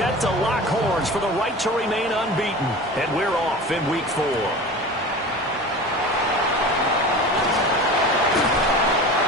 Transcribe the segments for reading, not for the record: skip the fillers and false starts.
set to lock horns for the right to remain unbeaten. And we're off in week 4.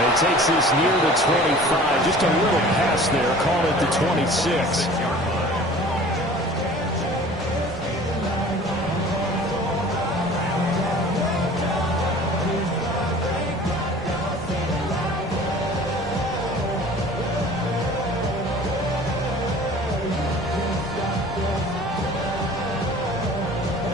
It takes this near the 25. Just a little pass there. Call it the 26.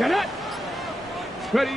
Get it. Ready.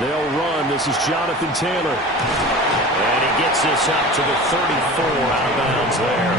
They'll run. This is Jonathan Taylor. And he gets this up to the 34 out of bounds there.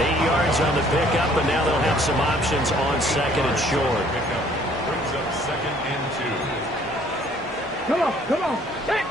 8 yards on the pickup, and now they'll have some options on second and short. Brings up second and 2. Come on, come on. Hey.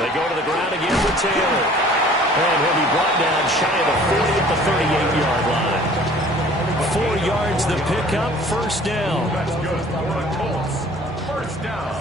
They go to the ground again with Taylor. And he'll be brought down shy of the 40 at the 38-yard line. 4 yards the pickup, first down. That's good for the Colts. First down.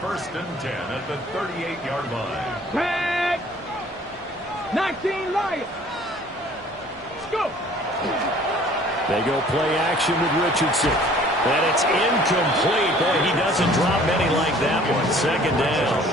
First and 10 at the 38-yard line. Tag. 19 Lions. Let's go. They go play action with Richardson. And it's incomplete. Boy, he doesn't drop many like that one. Second down.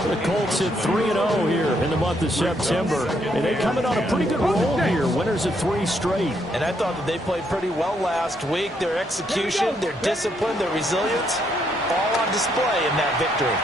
The Colts hit 3-0 here in the month of September. And they come in on a pretty good roll here. Winners of 3 straight. And I thought that they played pretty well last week. Their execution, their discipline, their resilience, all on display in that victory.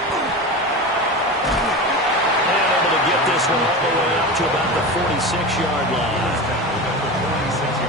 And able to get this one all the way up to about the 46-yard line.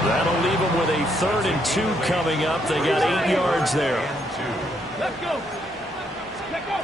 That'll leave them with a 3rd and 2 coming up. They got 8 yards there. Let's go. Let's go.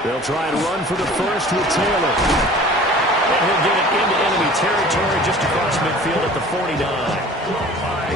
They'll try and run for the first with Taylor. And he'll get it into enemy territory just across midfield at the 49.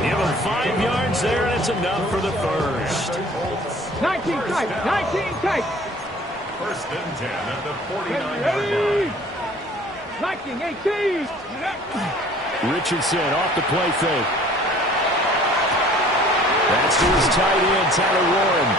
Give him 5 yards there, and it's enough for the first. 19 tight. 19 tight. First and 10 at the 49-yard line. 19, 18. Richardson off the play fake. That's to his tight end, Tyler Warren.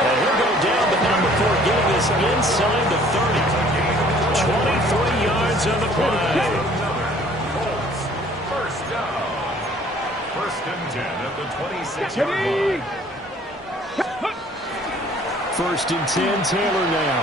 And he'll go down, but not before getting this inside the 30. 23 yards on the play. Colts. First down. First and 10 at the 26-yard line. First and 10, Taylor now.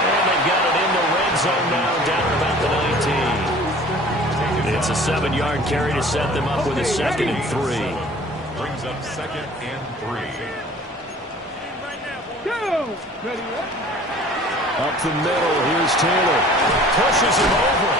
And they got it in the red zone now, down at about the 19. It's a 7-yard carry to set them up with a 2nd and 3. Brings up 2nd and 3. Go. Ready. Up the middle, here's Taylor. Pushes him over.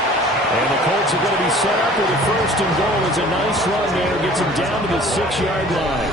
And the Colts are going to be set up with a 1st and goal. It's a nice run there. Gets him down to the 6-yard line.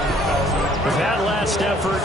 With that last effort,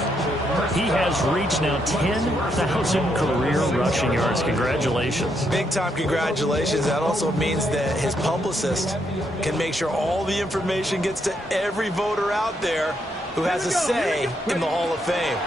he has reached now 10,000 career rushing yards. Congratulations. Big-time congratulations. That also means that his publicist can make sure all the information gets to every voter out there who has a say in the Hall of Fame.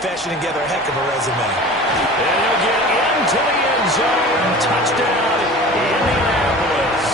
Fashioning together a heck of a resume. And he'll get into the end zone. Touchdown, Indianapolis.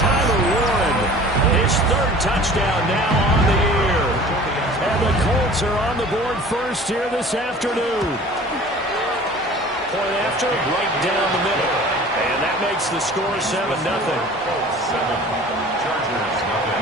Tyler Warren, his 3rd touchdown now on the year. And the Colts are on the board first here this afternoon. Point after, right down the middle. And that makes the score 7-0. Colts 7, Chargers nothing.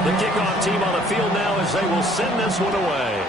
The kickoff team on the field now as they will send this one away.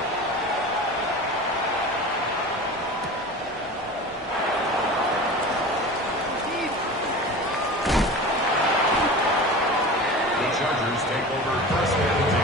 The Chargers take over first and 10.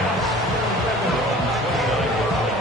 Their own 29-yard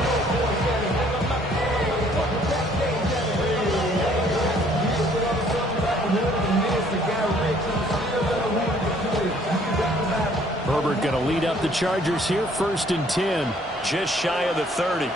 Herbert going to lead up the Chargers here, 1st and 10. Just shy of the 30.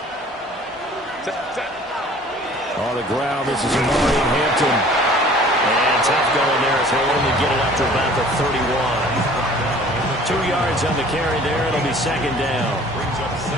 On the ground, this is Amari and Hampton. And tough going there as he'll only get it up to about the 31. 2 yards on the carry there. It'll be 2nd down.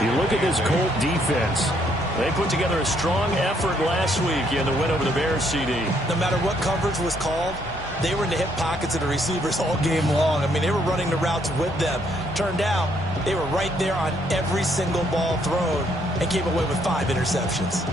You look at this Colt defense. They put together a strong effort last week in the win over the Bears, CD. No matter what coverage was called, they were in the hip pockets of the receivers all game long. I mean, they were running the routes with them. Turned out they were right there on every single ball thrown and came away with 5 interceptions.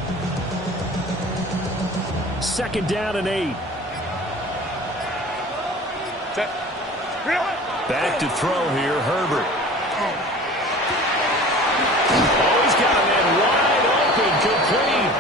2nd down and 8. Back to throw here, Herbert. Oh, he's got a man wide open, complete.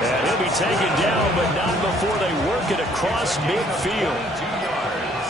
And he'll be taken down, but not before they work it across midfield. 2 yards.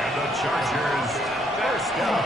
And the Chargers, first down.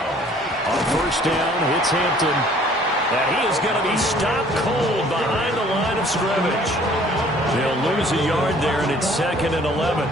On first down, it's Hampton. And he is going to be stopped cold behind the line of scrimmage. They'll lose a yard there, and it's 2nd and 11.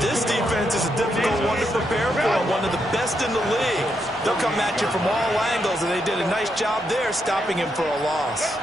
This defense is a difficult one to prepare for, one of the best in the league. They'll come at you from all angles, and they did a nice job there stopping him for a loss.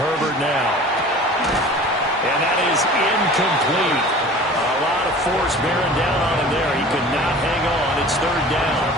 Herbert now. And that is incomplete. A lot of force bearing down on him there. He could not hang on. It's 3rd down.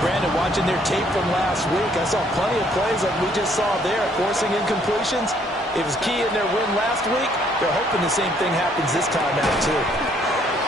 Brandon, watching their tape from last week, I saw plenty of plays like we just saw there, forcing incompletions. It was key in their win last week. They're hoping the same thing happens this time out, too.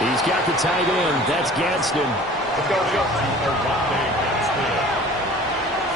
He's got the tight end. That's Gadsden. Let's go. Gadsden.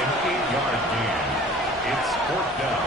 An 8-yard gain. It's 4th down.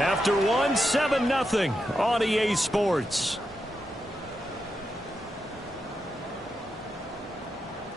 After 1, 7-0 on EA Sports.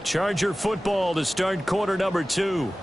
Charger football to start quarter number 2.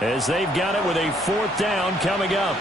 As they've got it with a 4th down coming up.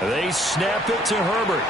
They snap it to Herbert.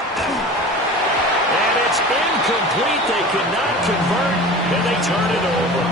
And it's incomplete. They cannot convert, and they turn it over.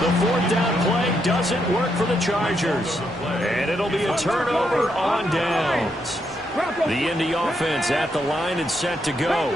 The 4th down play doesn't work for the Chargers. And it'll be a turnover on downs. The Indy offense at the line and set to go.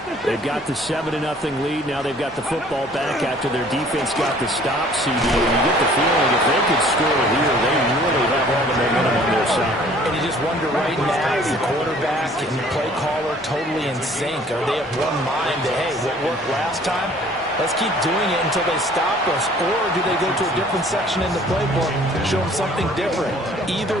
They've got the 7-0 lead. Now they've got the football back after their defense got the stop, CD. And you get the feeling if they could score here, they really have all the momentum on their side. And you just wonder right now, is the quarterback and the play caller totally in sync? Are they of one mind that, hey, what worked last time? Let's keep doing it until they stop us. Or do they go to a different section in the playbook and show them something different? Either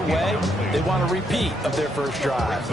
way, they want a repeat of their first drive.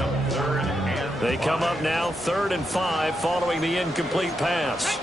They come up now 3rd and 5 following the incomplete pass.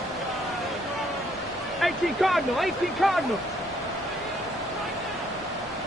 18 Cardinal, 18 Cardinal.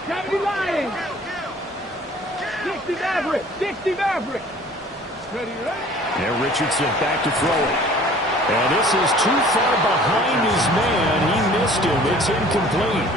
70 Lions. 60 Maverick, 60 Maverick. Ready, ready? Now Richardson back to throw it. And this is too far behind his man. He missed him. It's incomplete.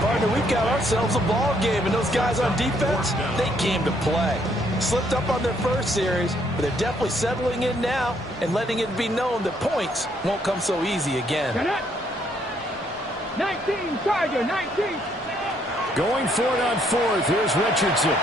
Partner, we've got ourselves a ball game, and those guys on defense, they came to play. Slipped up on their first series, but they're definitely settling in now and letting it be known that points won't come so easy again. 19, Tiger, 19. Going for it on 4th. Here's Richardson.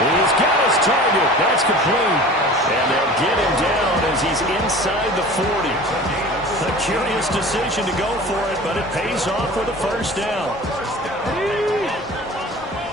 He's got his target. That's complete. And they'll get him down as he's inside the 40. A curious decision to go for it, but it pays off with a first down.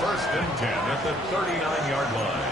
1st and 10 at the 39-yard line.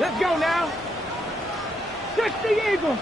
Let's go now. 60 Eagles.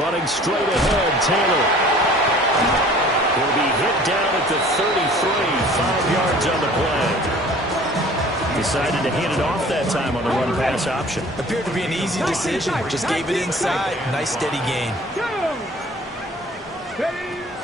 Running straight ahead, Taylor. Will be hit down at the 33, 5 yards on the play. Decided to hand it off that time on the run-pass option. Appeared to be an easy decision. Just gave it inside. Nice steady gain.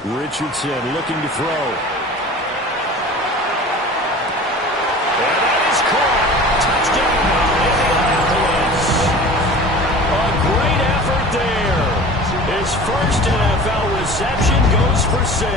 Richardson looking to throw. And that is caught. Touchdown, Indianapolis. A great effort there. His first NFL reception goes for 6.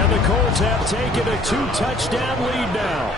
And the Colts have taken a 2-touchdown lead now.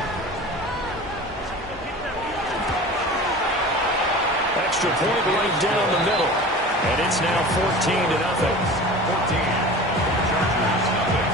Extra point right down the middle. And it's now 14-0. 14. Chargers, nothing.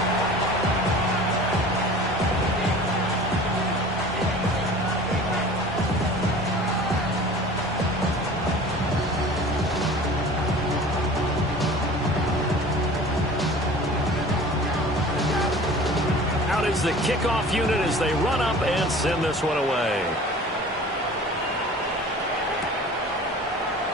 Out is the kickoff unit as they run up and send this one away.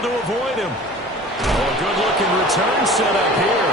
able to avoid him. Oh, a good-looking return set up here.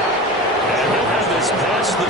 And he'll have this past the 30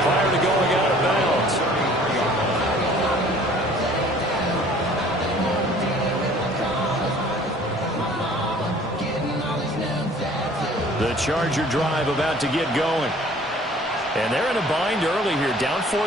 prior to going out of bounds. The Charger drive about to get going. And they're in a bind early here, down 14-0.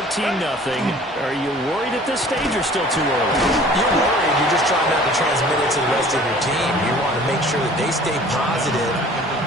Are you worried at this stage or still too early? You're worried. You're just trying not to transmit it to the rest of your team. You want to make sure that they stay positive.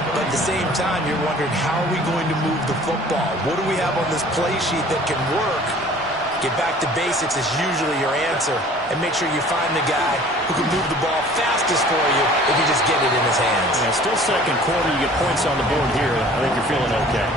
But at the same time, you're wondering, how are we going to move the football? What do we have on this play sheet that can work? Get back to basics is usually your answer. And make sure you find the guy who can move the ball fastest for you if you just get it in his hands. Yeah, still second quarter. You get points on the board here. I think you're feeling okay.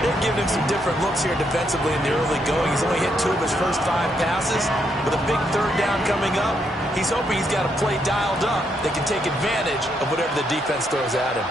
They've given him some different looks here defensively in the early going. He's only hit 2 of his first 5 passes. With a big third down coming up, he's hoping he's got a play dialed up that can take advantage of whatever the defense throws at him.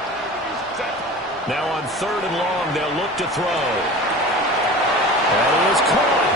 Now on 3rd and long, they'll look to throw. And it is caught.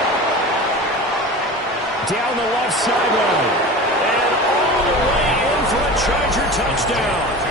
Down the left sideline. And all the way in for a Charger touchdown.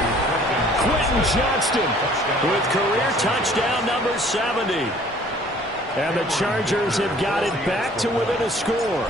Quentin Johnston with career touchdown number 70. And the Chargers have got it back to within a score.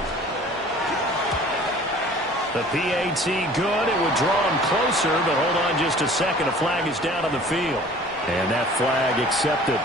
The PAT good. It would draw him closer, but hold on just a second. A flag is down on the field. And that flag accepted.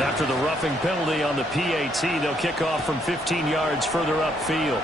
After the roughing penalty on the PAT, they'll kick off from 15 yards further upfield.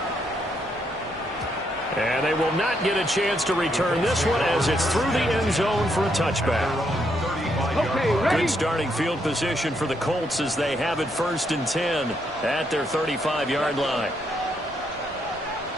And they will not get a chance to return this one as it's through the end zone for a touchback. Okay, ready? Good starting field position for the Colts as they have it 1st and 10 at their 35-yard line.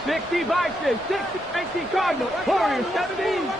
60 Bison, 60 Cardinals, Warriors, 70.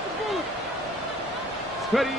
Ready?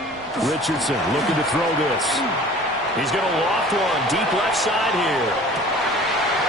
Richardson looking to throw this. He's going to loft one deep left side here.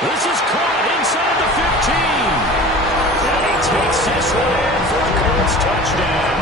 This is caught inside the 15. And he takes this one in for a Colts touchdown.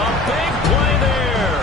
A big play there.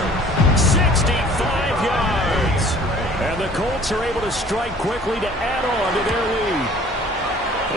65 yards. And the Colts are able to strike quickly to add on to their lead.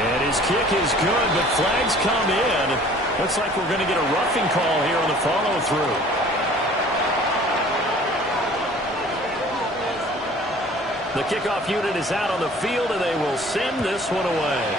And his kick is good, but flags come in. Looks like we're going to get a roughing call here on the follow-through. The kickoff unit is out on the field, and they will send this one away.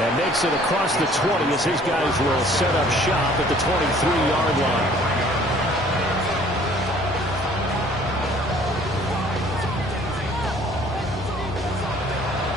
And makes it across the 20 as his guys will set up shop at the 23-yard line.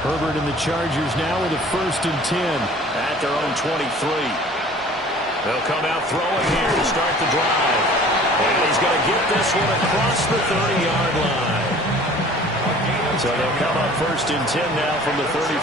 Herbert and the Chargers now with a 1st and 10 at their own 23. They'll come out throwing here to start the drive. And he's going to get this one across the 30-yard line. So they'll come up 1st and 10 now from the 33.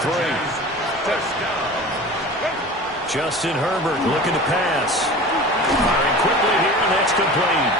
Justin Herbert looking to pass. Firing quickly here, and that's complete.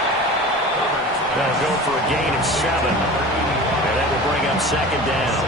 That'll go for a gain of 7. And that will bring up 2nd down.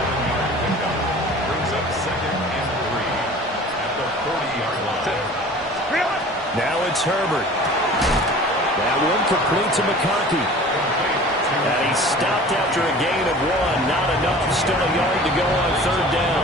Brings up 2nd and 3 at the 30-yard line. Now it's Herbert. That one complete to McConkey. And he stopped after a gain of 1. Not enough. Still a yard to go on 3rd down.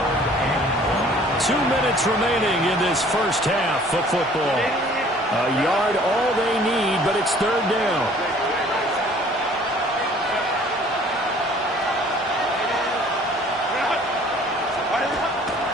2 minutes remaining in this first half of football. A yard all they need, but it's 3rd down.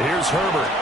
Here's Herbert.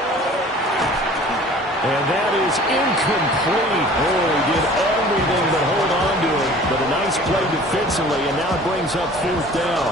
And that is incomplete. Oh, he did everything but hold on to it. But a nice play defensively, and now it brings up 4th down.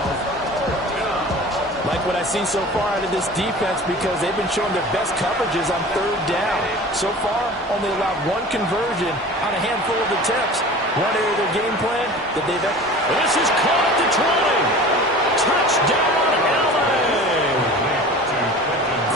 Like what I see so far out of this defense, because they've been showing their best coverages on 3rd down. So far, only allowed 1 conversion on a handful of attempts. One area of their game plan that they've... This is caught at the 20. Touchdown, LA.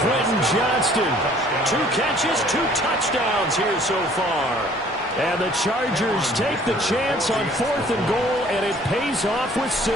Quentin Johnston. 2 catches, 2 touchdowns here so far. And the Chargers take the chance on 4th and goal, and it pays off with 6.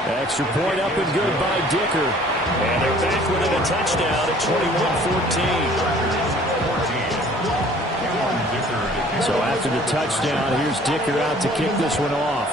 Extra point up and good by Dicker. And they're back within a touchdown at 21-14. So after the touchdown, here's Dicker out to kick this one off.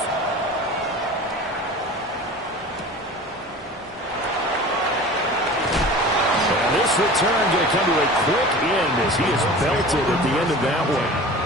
And this return going to come to a quick end as he is belted at the end of that one.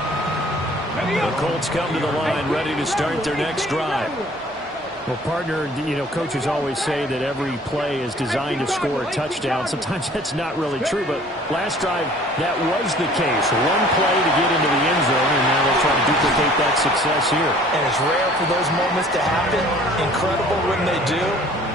The Colts come to the line ready to start their next drive. Well, partner, coaches always say that every play is designed to score a touchdown. Sometimes that's not really true, but last drive, that was the case. One play to get into the end zone, and now they'll try to duplicate that success here. And it's rare for those moments to happen. Incredible when they do.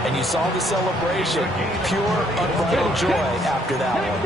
And you saw the celebration. Pure, unbridled joy after that one.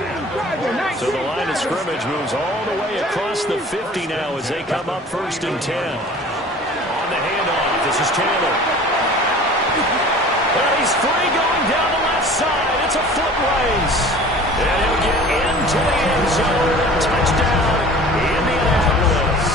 So the line of scrimmage moves all the way across the 50 now as they come up 1st and 10. On the handoff, this is Taylor. And he's free going down the left side. It's a foot race. And he'll get into the end zone. Touchdown, Indianapolis.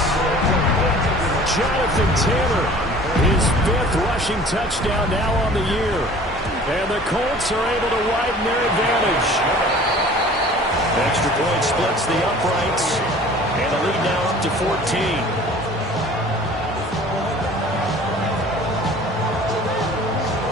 Jonathan Taylor, his 5th rushing touchdown now on the year. And the Colts are able to widen their advantage. Extra point splits the uprights. And the lead now up to 14.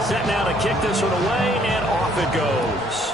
Set now to kick this one away, and off it goes.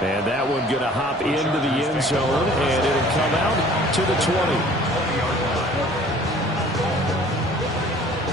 And that one going to hop into the end zone, and it'll come out to the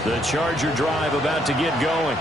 20. The Charger drive about to get going.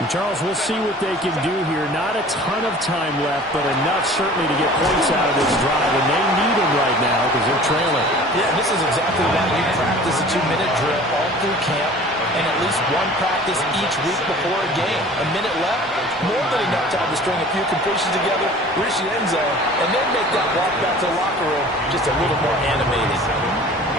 And Charles, we'll see what they can do here. Not a ton of time left, but enough certainly to get points out of this drive, and they need them right now because they're trailing. Yeah, this is exactly why we practice a 2-minute drill all through camp and at least one practice each week before a game. A minute left, more than enough time to string a few completions together, reach the end zone, and then make that walk back to the locker room just a little more animated.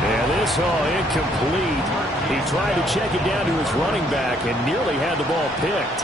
And this all incomplete. He tried to check it down to his running back and nearly had the ball picked.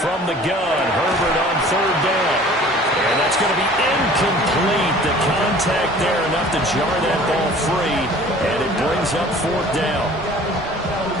From the gun, Herbert on 3rd down. And that's going to be incomplete. The contact there enough to jar that ball free. And it brings up 4th down.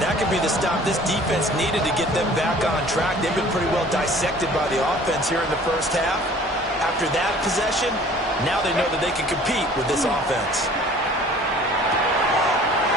That could be the stop this defense needed to get them back on track. They've been pretty well dissected by the offense here in the first half. After that possession, now they know that they can compete with this offense.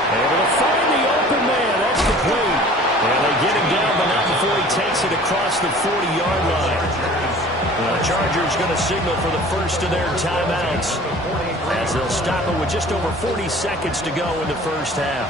Able to find the open man. That's complete. And they get him down, but not before he takes it across the 40-yard line. The Chargers going to signal for the first of their timeouts as they'll stop it with just over 40 seconds to go in the first half.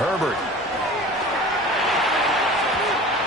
Herbert.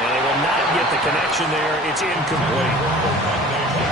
And they will not get the connection there. It's incomplete.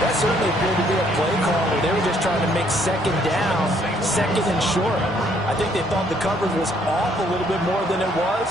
That certainly appeared to be a play call where they were just trying to make 2nd down, 2nd and short. I think they thought the coverage was off a little bit more than it was.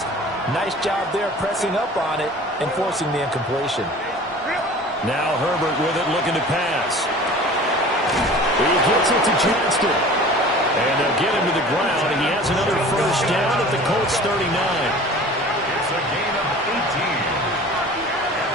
Nice job there pressing up on it and forcing the incompletion. Now Herbert with it, looking to pass. He gets it to Johnston. And they'll get him to the ground. He has another first down at the Colts 39. It's a gain of 18.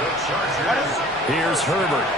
The Chargers. Here's Herbert.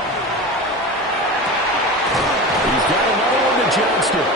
He's got another one to Johnston.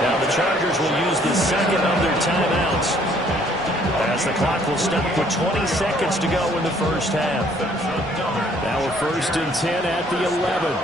Now the Chargers will use the 2nd of their timeouts as the clock will stop with 20 seconds to go in the first half. Now we're 1st and 10 at the 11. A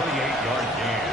28-yard gain.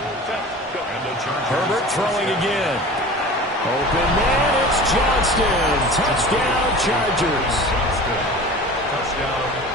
Herbert throwing again. Open man, it's Johnston. Touchdown, Chargers.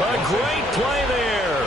A great play there.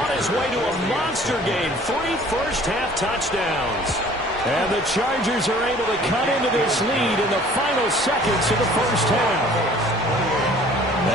On his way to a monster game. 3 first-half touchdowns. And the Chargers are able to cut into this lead in the final seconds of the first half.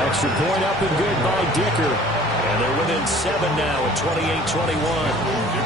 Extra point up and good by Dicker. And they're within 7 now at 28-21.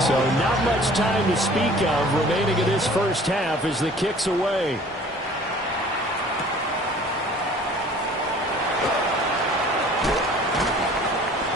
So not much time to speak of remaining in this first half as the kick's away.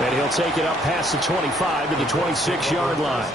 And he'll take it up past the 25 to the 26-yard line.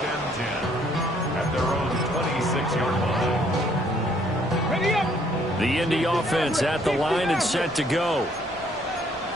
At their own 26-yard line. Ready up. The Indy offense at the line and set to go.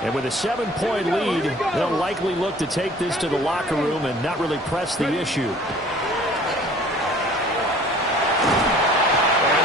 And with a 7-point lead, they'll likely look to take this to the locker room and not really press the issue. And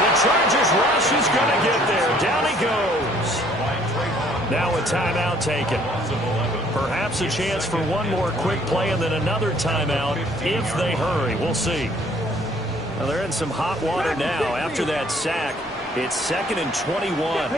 the Chargers rush is going to get there. Down he goes. Now a timeout taken. Perhaps a chance for one more quick play and then another timeout if they hurry. We'll see. Well, they're in some hot water now after that sack. It's 2nd and 21.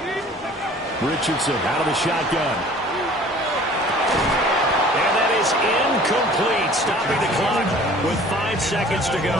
Richardson out of the shotgun. And that is incomplete, stopping the clock with 5 seconds to go.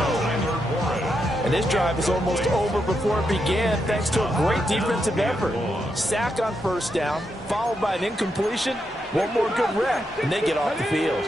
And this drive was almost over before it began thanks to a great defensive effort. Sack on first down, followed by an incompletion. One more good rep, and they get off the field.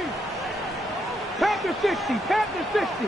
Tap to 60, tap to 60.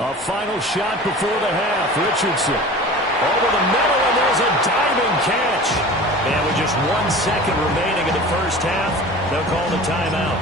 A final shot before the half. Richardson over the middle, and there's a diving catch. And with just 1 second remaining in the first half, they'll call the timeout.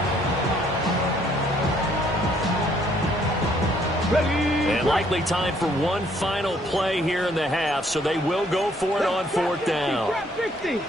And likely time for one final play here in the half, so they will go for it on 4th down. 60.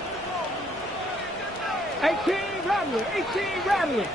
18 Rattler, 18 Rattler.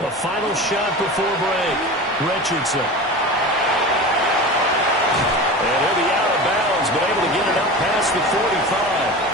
A final shot before break. Richardson. And he'll be out of bounds, but able to get it up past the 45.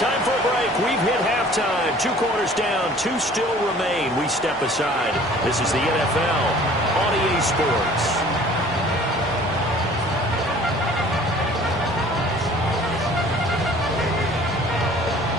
Time for a break. We've hit halftime. 2 quarters down. 2 still remain. We step aside. This is the NFL on EA Sports.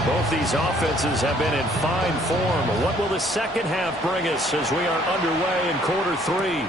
Both these offenses have been in fine form. What will the second half bring us as we are underway in quarter 3?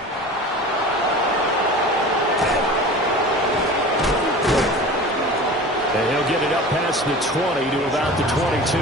And he'll get it up past the 20 to about the 22.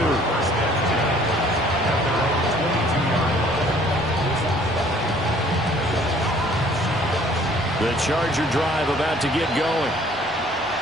The Charger drive about to get going.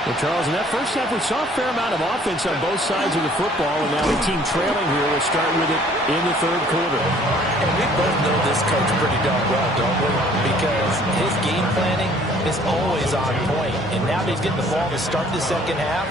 Well, Charles, in that first half, we saw a fair amount of offense on both sides of the football, and now the team trailing here will start with it in the 3rd quarter. And we both know this coach pretty darn well, don't we? Because his game planning is always on point. And now that he's getting the ball to start the second half,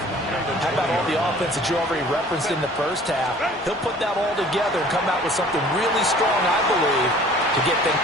how about all the offense that you already referenced in the first half? He'll put that all together and come out with something really strong, I believe, to get things.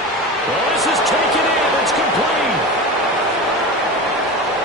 Well, this is taken in. It's complete.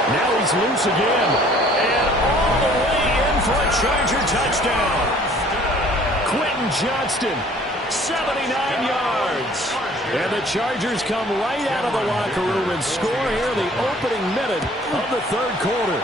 Now he's loose again. And all the way in for a Charger touchdown. Quentin Johnston, 79 yards. And the Chargers come right out of the locker room and score here the opening minute of the 3rd quarter.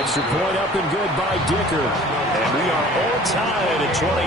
Extra point up and good by Dicker. And we are all tied at 28.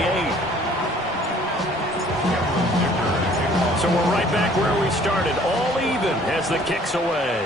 So we're right back where we started, all even as the kick's away.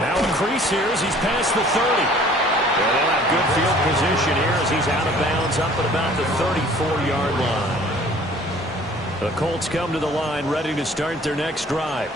Now a crease here as he's past the 30. And they'll have good field position here as he's out of bounds up at about the 34-yard line. The Colts come to the line ready to start their next drive.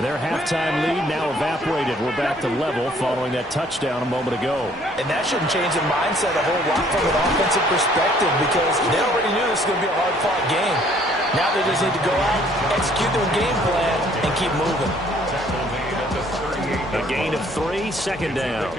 Their halftime lead now evaporated. We're back to level following that touchdown a moment ago. And that shouldn't change their mindset a whole lot from an offensive perspective because they already knew this was going to be a hard-fought game. Now they just need to go out, execute their game plan, and keep moving. A gain of 3, 2nd down.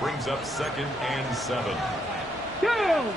Brings up 2nd and 7. Down.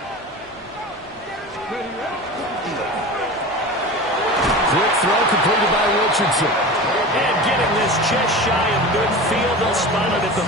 Quick throw completed by Richardson. And getting this just shy of midfield, they'll spot it at the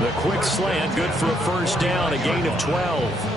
49. The quick slant, good for a first down, a gain of 12.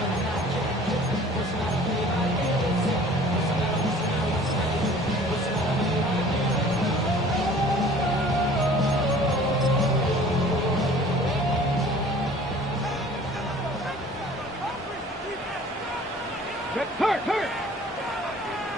Hurt.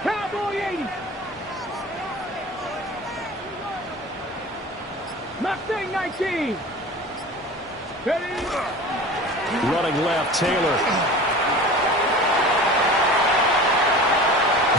Cowboy 80. Mustang 19. Ready? Running left, Taylor.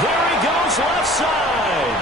There he goes, left side.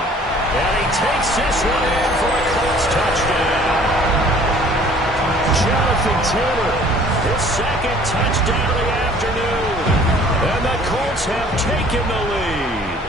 And he takes this one in for a Colts touchdown. Jonathan Taylor, his 2nd touchdown of the afternoon. And the Colts have taken the lead.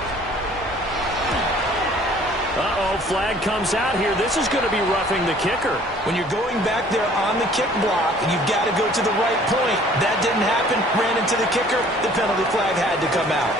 Uh-oh, flag comes out here. This is going to be roughing the kicker. When you're going back there on the kick block, you've got to go to the right point. That didn't happen. Ran into the kicker. The penalty flag had to come out.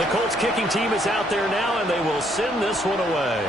The Colts kicking team is out there now, and they will send this one away.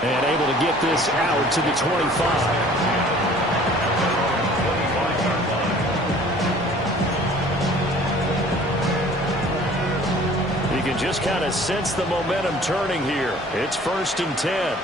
And able to get this out to the 25. You can just kind of sense the momentum turning here. It's 1st and 10.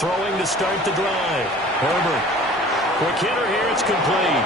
Throwing to start the drive. Herbert. Quick hitter here. It's complete.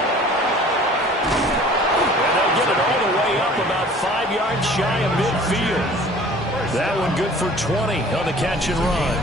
And they'll get it all the way up about 5 yards shy of midfield. That one good for 20 on the catch and run.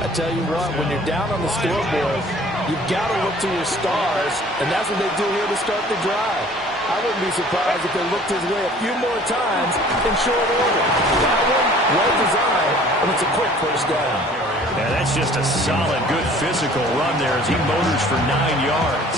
I tell you what, when you're down on the scoreboard, you've got to look to your stars, and that's what they do here to start the drive. I wouldn't be surprised if they looked his way a few more times in short order. That one, well designed, and it's a quick first down. Yeah, that's just a solid, good physical run there as he motors for 9 yards.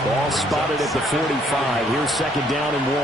Ball spotted at the 45. Here's 2nd down and 1.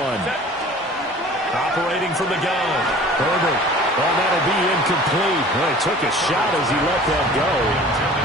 Operating from the gun. Herbert. Well, that'll be incomplete. Well, he took a shot as he let that go.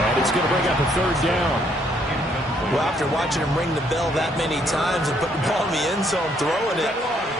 And it's going to bring up a 3rd down. Well, after watching him ring the bell that many times and put the ball in the end zone throwing it,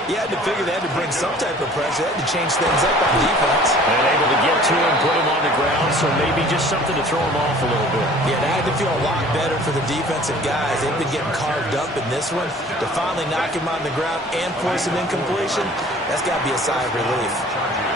you had to figure they had to bring some type of pressure. They had to change things up on defense. And able to get to him, put him on the ground, so maybe just something to throw him off a little bit. Yeah, that had to feel a lot better for the defensive guys. They've been getting carved up in this one. To finally knock him on the ground and force an incompletion, that's got to be a sigh of relief.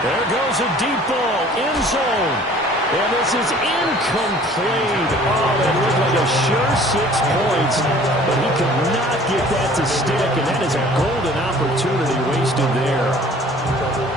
There goes a deep ball, end zone. And this is incomplete. Oh, that looked like a sure 6 points, but he could not get that to stick, and that is a golden opportunity wasted there.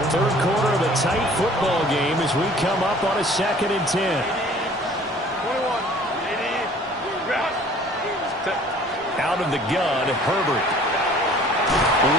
3rd quarter of a tight football game as we come up on a 2nd and 10. 21. Out of the gun, Herbert.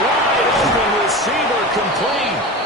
Wide open receiver, complete.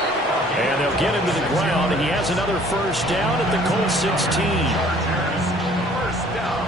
And they'll get him to the ground, and he has another first down at the Colts 16. First down.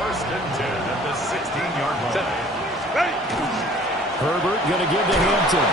1st and 10 at the 16-yard line. Herbert going to give to Hampton.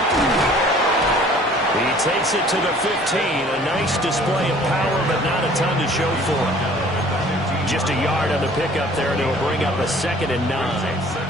He takes it to the 15. A nice display of power, but not a ton to show for him. Just a yard on the pickup there, and it'll bring up a 2nd and 9.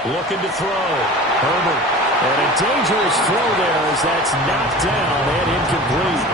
Looking to throw. Herbert. And a dangerous throw there as that's knocked down and incomplete.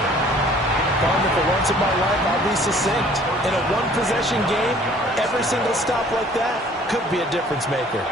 For once in my life, I'll be succinct. In a one-possession game, every single stop like that could be a difference maker.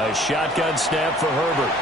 A shotgun snap for Herbert.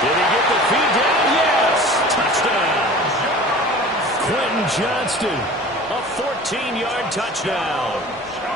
Did he get the feed down? Yes! Touchdown! Quentin Johnston, a 14-yard touchdown.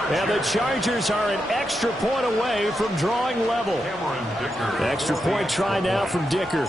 And the Chargers are an extra point away from drawing level. Extra point try now from Dicker.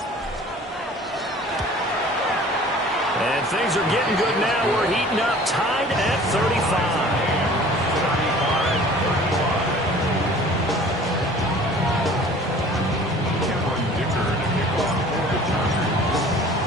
And things are getting good now. We're heating up, tied at 35.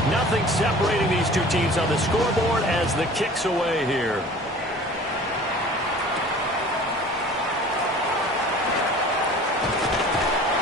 Nothing separating these two teams on the scoreboard as the kick's away here.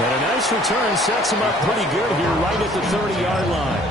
And a nice return sets him up pretty good here right at the 30-yard line.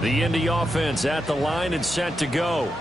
The Indy offense at the line and set to go.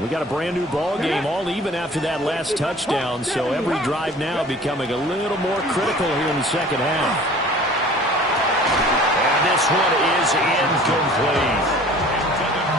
We got a brand new ball game, all even after that last touchdown, so every drive now becoming a little more critical here in the second half. And this one is incomplete.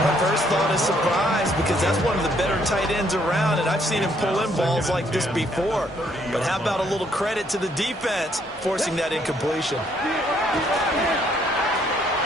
My first thought is surprise because that's one of the better tight ends around, and I've seen him pull in balls like this before. But how about a little credit to the defense forcing that incompletion?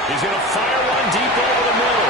He's going to fire one deep over the middle.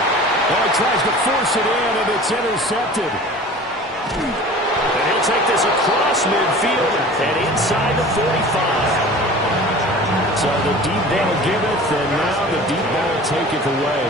Well, he tries to force it in, and it's intercepted. And he'll take this across midfield and inside the 45. So the deep ball giveth, and now the deep ball taketh away.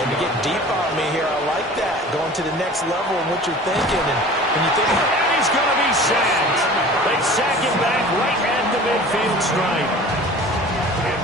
And to get deep on me here, I like that. Going to the next level in what you're thinking. And when you think about it, and he's going to be sacked. They sack him back right at the midfield stripe.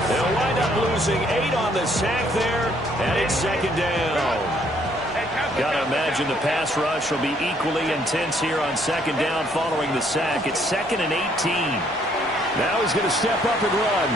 They'll wind up losing 8 on the sack there, and it's second down. Got to imagine the pass rush will be equally intense here on second down following the sack. It's 2nd and 18. Now he's going to step up and run.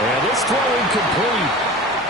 And this throw incomplete.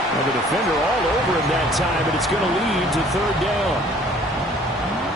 And the defender all over him that time, but it's going to lead to third down.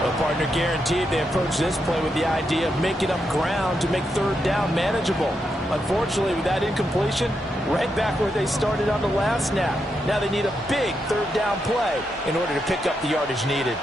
A partner guaranteed they approach this play with the idea of making up ground to make third down manageable. Unfortunately, with that incompletion, right back where they started on the last snap. Now they need a big third down play in order to pick up the yardage needed.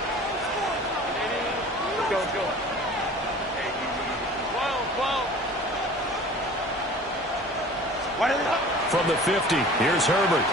From the 50, here's Herbert.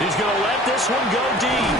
He's going to let this one go deep.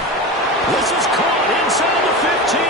This is caught inside the 15.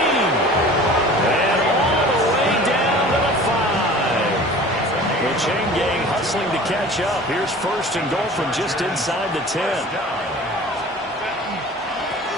And all the way down to the 5. The chain gang hustling to catch up. Here's first and goal from just inside the 10.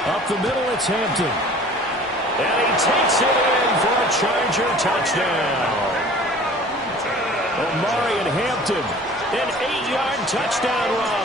Up the middle, it's Hampton. And he takes it in for a Charger touchdown. Omari and Hampton, an 8-yard touchdown run.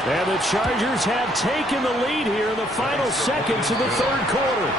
And the Chargers have taken the lead here in the final seconds of the third quarter.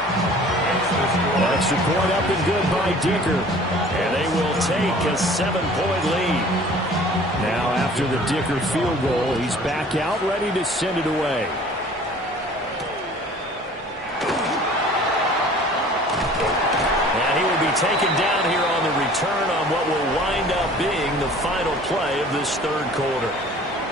Extra point up and good by Dicker. And they will take a 7-point lead. Now after the Dicker field goal, he's back out ready to send it away. And he will be taken down here on the return on what will wind up being the final play of this third quarter.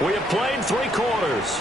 We have played 3 quarters.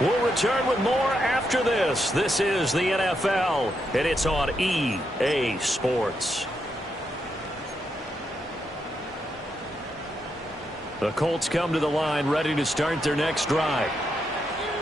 We'll return with more after this. This is the NFL, and it's on EA Sports. The Colts come to the line ready to start their next drive.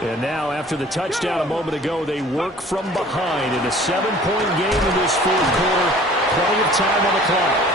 And now, after the touchdown a moment ago, they work from behind in a 7-point game in this fourth quarter. Plenty of time on the clock.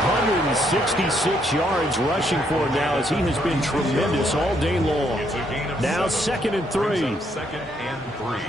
166 yards rushing for him now as he has been tremendous all day long. Now 2nd and 3. 2nd and 3.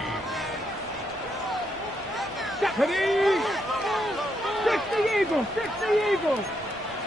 Fix the Eagles! Fix the Eagles!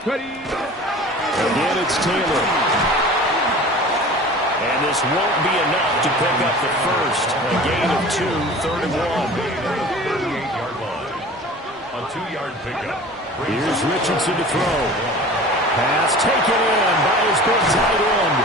Again, it's Taylor. And this won't be enough to pick up the first. A gain of 2, 3rd and 1. 38-yard line. A 2-yard pickup. Here's Richardson to throw. Pass taken in by his big tight end.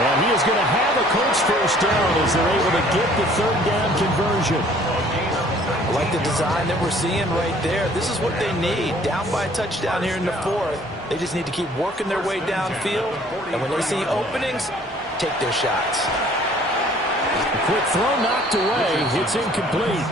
And he is going to have a Colts first down as they're able to get the third down conversion. I like the design that we're seeing right there. This is what they need. Down by a touchdown here in the 4th. They just need to keep working their way downfield. And when they see openings, take their shots. A quick throw knocked away. It's incomplete.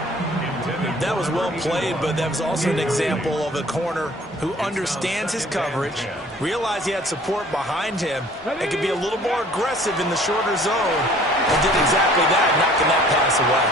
That was well played, but that was also an example of a corner who understands his coverage, realized he had support behind him, and could be a little more aggressive in the shorter zone, and did exactly that, knocking that pass away.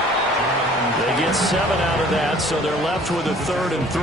They get 7 out of that, so they're left with a 3rd and 3.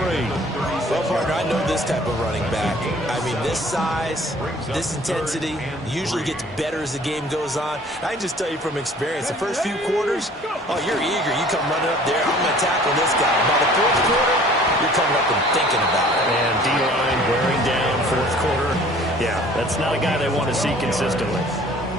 Well, partner, I know this type of running back. I mean, this size, this intensity usually gets better as the game goes on. I can just tell you from experience, the first few quarters, oh, you're eager. You come running up there, I'm going to tackle this guy. By the 4th quarter, you're coming up and thinking about it. And D-line wearing down 4th quarter. Yeah, that's not a guy they want to see consistently.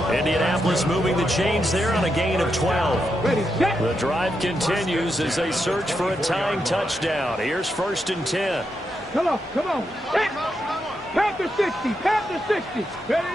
Indianapolis moving the chains there on a gain of 12. The drive continues as they search for a tying touchdown. Here's 1st and 10. Come on, come on. Panther 60, Panther 60. Ready?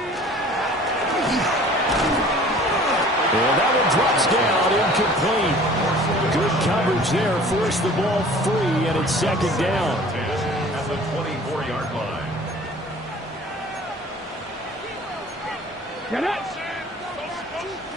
And that one drops down, incomplete. Good coverage there, forced the ball free, and it's 2nd down. At the 24-yard line. Get up.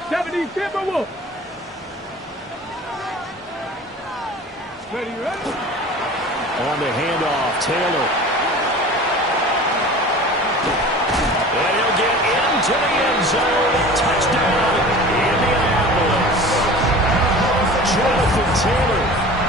70 Timberwolves. Ready, ready? On the handoff, Taylor. And he'll get into the end zone. Touchdown, Indianapolis. Jonathan Taylor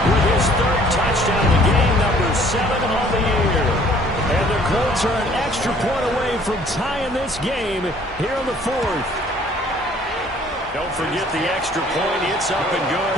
with his 3rd touchdown of the game, number 7 on the year. And the Colts are an extra point away from tying this game here in the 4th. Don't forget the extra point. It's up and good.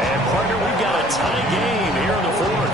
And, partner, we've got a tie game here in the 4th.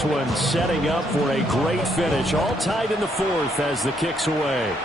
this one setting up for a great finish. All tied in the fourth as the kick's away.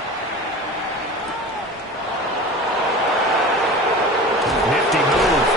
Nifty move.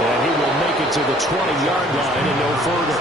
And he will make it to the 20-yard line and no further.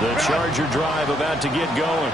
The Charger drive about to get going.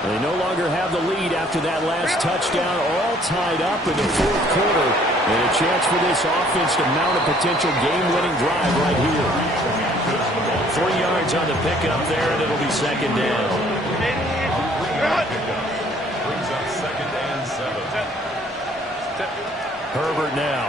They no longer have the lead after that last touchdown, all tied up in the fourth quarter. And a chance for this offense to mount a potential game-winning drive right here. 3 yards on the pickup there, and it'll be second down. Brings up 2nd and 7. Herbert now.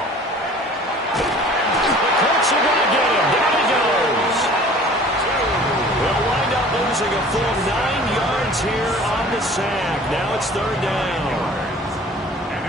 The Colts are going to get him. Down he goes. They'll wind up losing a full 9 yards here on the sack. Now it's 3rd down.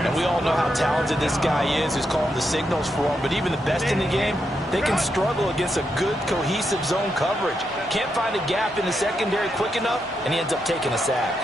And we all know how talented this guy is who's calling the signals for him. But even the best in the game, they can struggle against a good, cohesive zone coverage. Can't find a gap in the secondary quick enough, and he ends up taking a sack.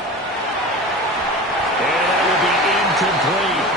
And that will be incomplete.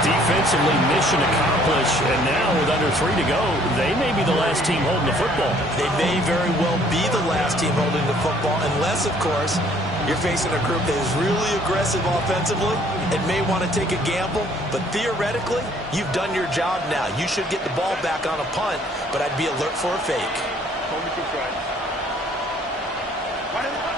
Defensively, mission accomplished. And now with under 3 to go, they may be the last team holding the football. They may very well be the last team holding the football, unless, of course, you're facing a group that is really aggressive offensively and may want to take a gamble. But theoretically, you've done your job now. You should get the ball back on a punt, but I'd be alert for a fake.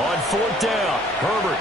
On 4th down, Herbert.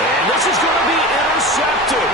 And this is going to be intercepted.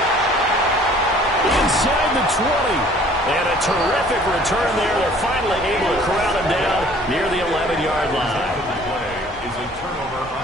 Inside the 20. And a terrific return there. They're finally able to corral him down near the 11-yard line.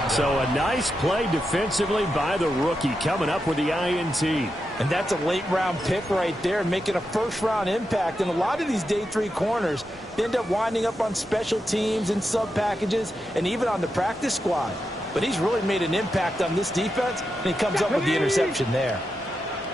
So a nice play defensively by the rookie, coming up with the INT. And that's a late-round pick right there, making a first-round impact. And a lot of these day 3 corners, they end up winding up on special teams and sub-packages and even on the practice squad. But he's really made an impact on this defense, and he comes up with the interception there.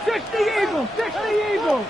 60 Eagles! 60 Eagles!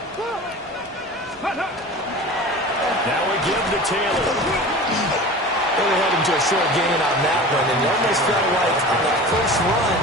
Now we give to Taylor. Really held him to a short gain on that one, and it almost felt like on that first run,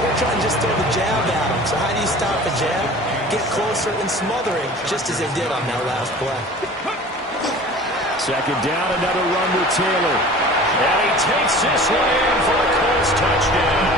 they're trying to just throw the jab at him. So how do you stop a jab? Get closer and smother it, just as they did on that last play. 2nd down, another run with Taylor. And he takes this one in for the Colts touchdown.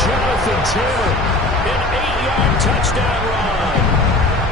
Jonathan Taylor, an 8-yard touchdown run.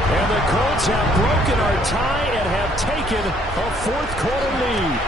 And the Colts have broken our tie and have taken a fourth quarter lead.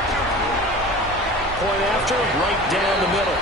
Point after, right down the middle.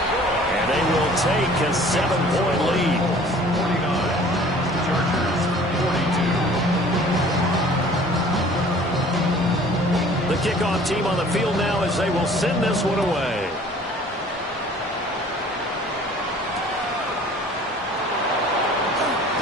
And they will take a 7-point lead. 49, Chargers 42. The kickoff team on the field now as they will send this one away.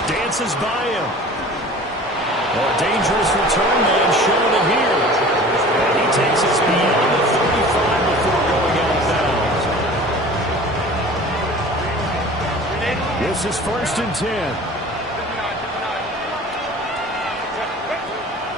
Dances by him. A dangerous return man shown it here. And he takes us beyond the 35 before going out of bounds. This is 1st and 10.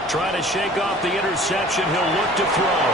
Trying to shake off the interception. He'll look to throw.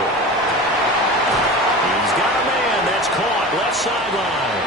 He's got a man. That's caught. Left sideline.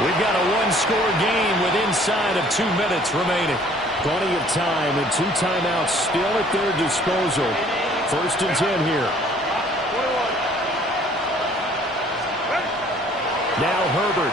We've got a 1-score game with inside of 2 minutes remaining. Plenty of time and 2 timeouts still at their disposal. 1st and 10 here. Now Herbert.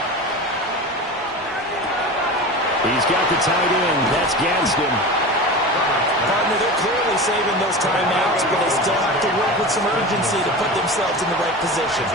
He's got the tight end. That's Gadsden. Partner, they're clearly saving those timeouts, but they still have to work with some urgency to put themselves in the right position.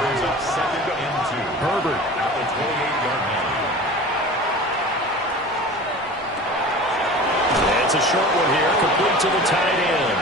Brings up 2nd and 2. Herbert. At the 28-yard line. It's a short one here, complete to the tight end.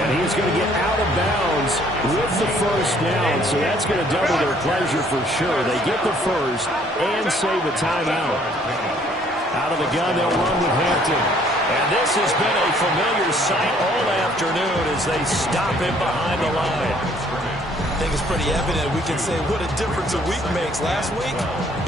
And he's going to get out of bounds with the first down, so that's going to double their pleasure for sure. They get the first and save a timeout. Out of the gun, they'll run with Hampton. And this has been a familiar sight all afternoon as they stop him behind the line. I think it's pretty evident. We can say what a difference a week makes. Last week,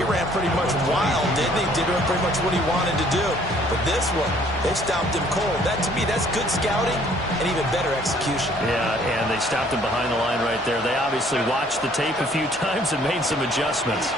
he ran pretty much wild, didn't he? Did pretty much what he wanted to do. But this one, they stopped him cold. That, to me, that's good scouting and even better execution. Yeah, and they stopped him behind the line right there. They obviously watched the tape a few times and made some adjustments.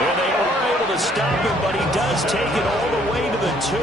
And they are able to stop him, but he does take it all the way to the 2.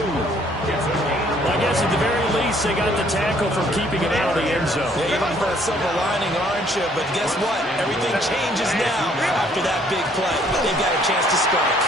I guess at the very least, they got the tackle from keeping him out of the end zone. Yeah, you're looking for that silver lining, aren't you? But guess what? Everything changes now after that big play. They've got a chance to strike.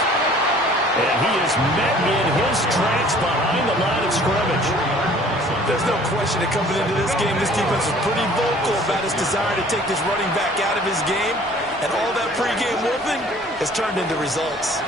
And he is met in his tracks behind the line of scrimmage. There's no question that coming into this game, this defense was pretty vocal about its desire to take this running back out of his game. And all that pregame wolfing has turned into results.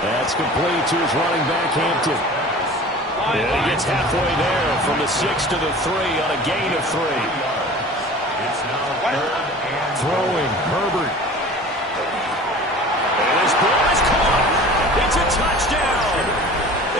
That's complete to his running back, Hampton. And he gets halfway there from the 6 to the 3 on a gain of 3. It's now third and Throwing, Herbert. And his ball is caught. It's a touchdown.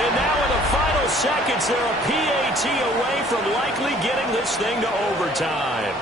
And now in the final seconds, they're a PAT away from likely getting this thing to overtime.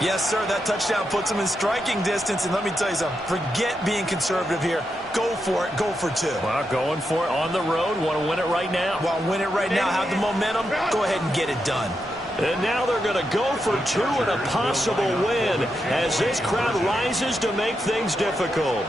Yes, sir, that touchdown puts them in striking distance. And let me tell you something, forget being conservative here. Go for it, go for 2. Well, going for it on the road. Want to win it right now. Well, win it right now, have the momentum, go ahead and get it done. And now they're going to go for 2 and a possible win as this crowd rises to make things difficult.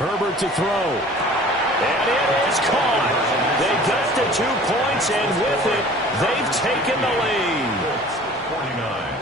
Herbert to throw. And it is caught. They got the 2 points, and with it, they've taken the lead. 49.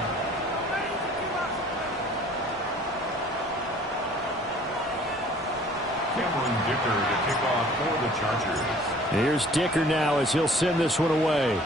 Cameron Dicker to kick off for the Chargers. Here's Dicker now as he'll send this one away.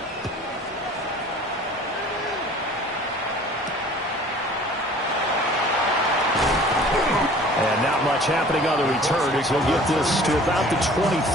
And not much happening on the return as he'll get this to about the 23.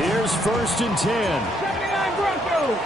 Here's 1st and 10. 79 Broncos.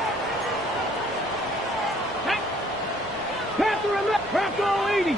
Panther 80.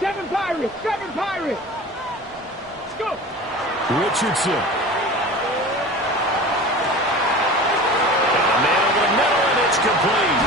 7 Pirates. 7 Pirates. Let's go. Richardson. And the man over the middle, and it's complete.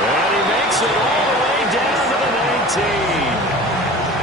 And he makes it all the way down to the 19.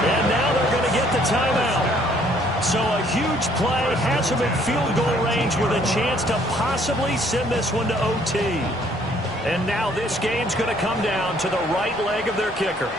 And now they're going to get the timeout. So a huge play has him in field goal range with a chance to possibly send this one to OT. And now this game's going to come down to the right leg of their kicker.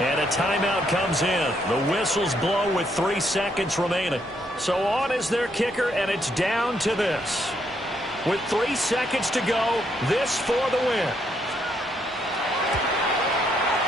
And a timeout comes in. The whistles blow with 3 seconds remaining. So on is their kicker, and it's down to this. With 3 seconds to go, this for the win.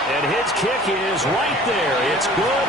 And his kick is right there. It's good.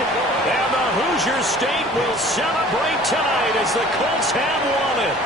And the Hoosier State will celebrate tonight as the Colts have won it.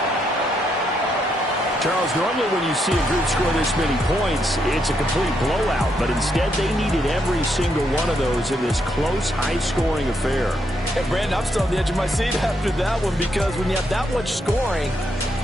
Charles, normally when you see a group score this many points, it's a complete blowout. But instead, they needed every single one of those in this close, high-scoring affair. Hey, Brandon, I'm still on the edge of my seat after that one because when you have that much scoring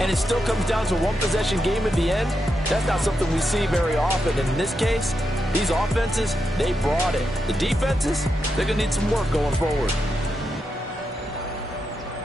and it still comes down to a one-possession game at the end, that's not something we see very often. And in this case, these offenses, they brought it. The defenses, they're going to need some work going forward.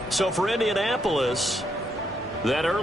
So for Indianapolis, that early